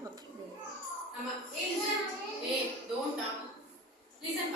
நம்ம don't talk. Listen.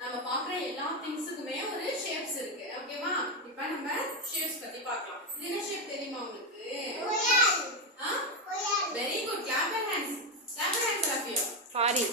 நம்ம பார்க்குற எல்லா திங்ஸுக்குமே ஒரு ஷேப்ஸ் இருக்கு. ஓகேவா? இப்போ நம்ம ஷேப்ஸ் பத்தி பார்க்கலாம். இது என்ன ஷேப் தெரியுமா உங்களுக்கு? Very good. Clap your hands. Rafiya. Pari.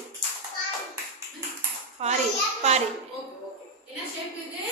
Okay. என்ன ஷேப் இது?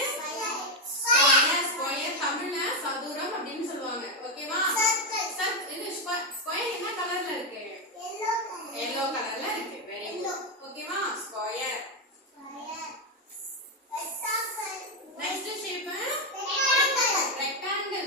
ஸ்கொயர். தமிழ்ல சதுரம் அப்படின்னு சொல்லுவாங்க. ஓகேவா? இது ஸ்கொயர் என்ன கலர்ல இருக்கு? yellow கலர்ல இருக்கு. Very good. ஓகேவா? Square. Next shape rectangle.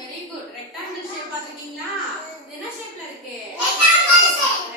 Very good. Rectangle shape பாத்துட்டீங்களா? இது என்ன ஷேப்ல இருக்கு?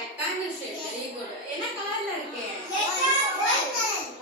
Rectangle shape. Very good. என்ன கலர்ல இருக்கு?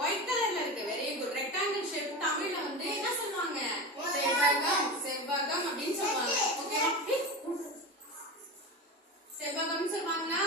ஒயிட் கலர்ல இருக்கு. Very good. ரெக்டாங்கிள் ஷேப் தமிழ்ல வந்து என்ன சொல்லுவாங்க? செவ்வகம் அப்படின்னு சொல்லுவாங்க. ஓகேவா? செவ்வகம் சொல்லுவாங்களா?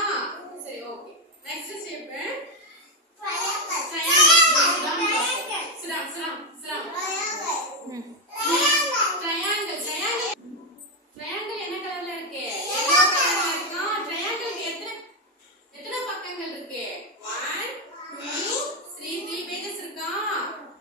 சரி, ஓகே. நெக்ஸ்ட் ஷேப் ட்ரையாங்கிள் என்ன கலர்ல இருக்கு? yellow கலர்ல இருக்கா? ட்ரையாங்கிளுக்கு எத்தனை பக்கங்கள் இருக்கு? 1 2 3 பேजेस இருக்கா?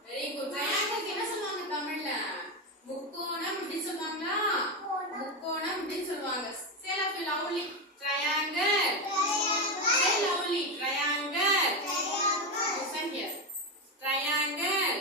Very good. ட்ரையாங்கிளுக்கு என்ன சொல்லுவாங்க தமிழ்ல? முக்கோணம் அப்படி சொல்லுவாங்களா? முக்கோணம் அப்படி சொல்லுவாங்க. say lovely triangle. say lovely triangle. listen here. Triangle.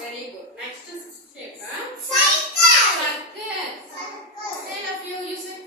Very good. Next shape. Circle. Say love you say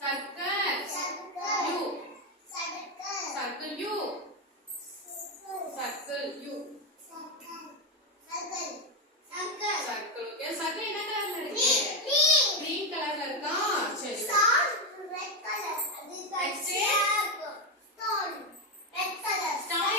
circle. U. Circle U. Circle. Okay. Circle என்ன கலர்ல இருக்கு? green கலர்ல இருக்கா? சரி. ஸ்டார்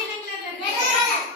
என்ன கலர்ல இருக்கு?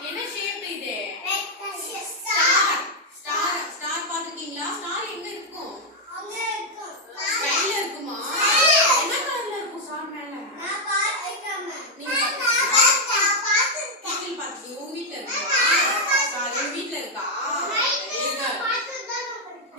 என்ன ஷேப் இது? ஸ்டார் பாத்துட்டீங்களா? ஸ்டார் எங்க இருக்கும்? ஸ்கைல இருக்குமா? என்ன கலர்ல இருக்கும் ஸ்டார் மேல? நீங்க பாத்தீங்க உங்க வீட்ல இருக்கா? ஸ்டார் உங்க வீட்ல இருக்கா?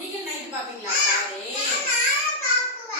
நீங்க நைட் பாப்பீங்களா ஸ்டார்?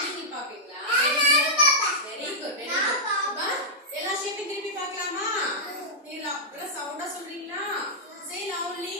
நீங்க பாப்பீங்களா? Very good. எல்லா ஷேப்பையும் திருப்பி பார்க்கலாமா? நீங்க அப்படியே சவுண்டா சொல்றீங்களா? say loudly.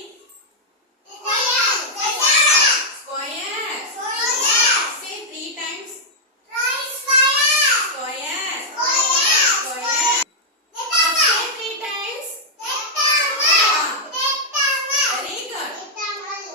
Square. Say 3 times. Square. Say 3 times.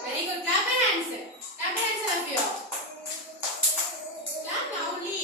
Very good. Clap your hands. Rafiya. Clap loudly.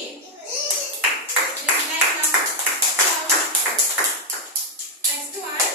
Next one.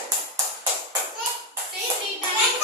Say 3 times.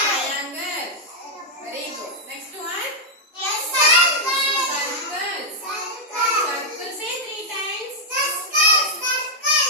Triangle. Very good. Next one. Circle. Say 3 times.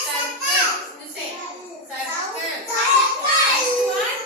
Circle. You say circle. Next one.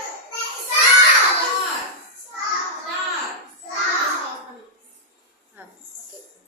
Star.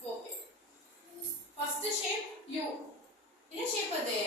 Okay. First shape U. என்ன shape அது?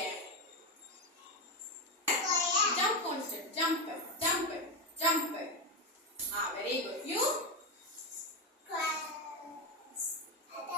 Jump on step. Jump. Very good. U.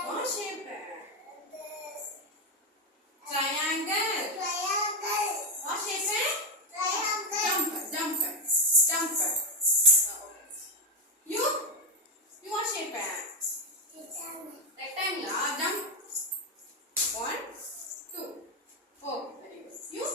What shape? Triangle. What shape? Jump. U. What shape? Rectangle. Jump. 1 2 4. Very good. You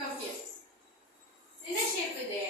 come here. என்ன shape இது?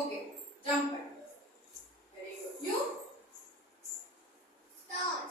Okay. Jump. Very good. You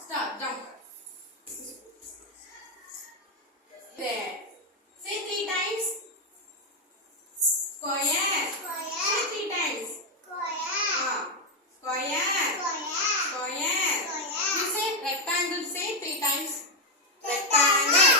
star. Jump. There. Say 3 times. Square. Say 3 times. Square. You say rectangle. Say 3 times. Rectangle.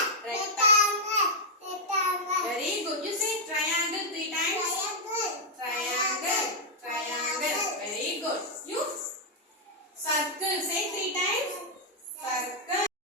Very good. You say triangle 3 times. Triangle. Very good. You circle. Say 3 times.